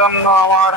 জন্য আমার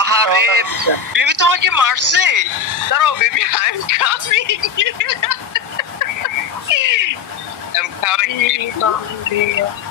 আহারে বেবি তোমাকে মারছে। দাঁড়াও baby, I am coming, I am coming,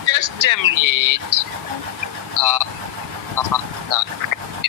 just a minute.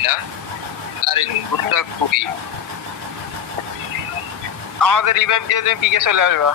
না আরে গুডটা কই? আমাদের রিভাইভ দিয়ে তুমি পিকে চলে আসবা।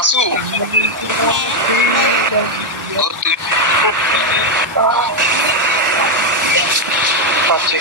আসু ও তুই পাচ্ছি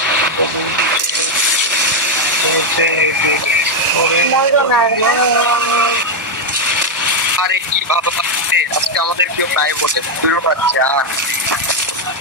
আরে কি ভালো লাগছে আজকে আমাদের কেউ নাই বলে দূর পাচ্ছে। আর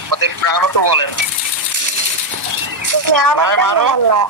আমাদের প্রাণও তো বলেন তুমি আমাকে মারো। মারলা।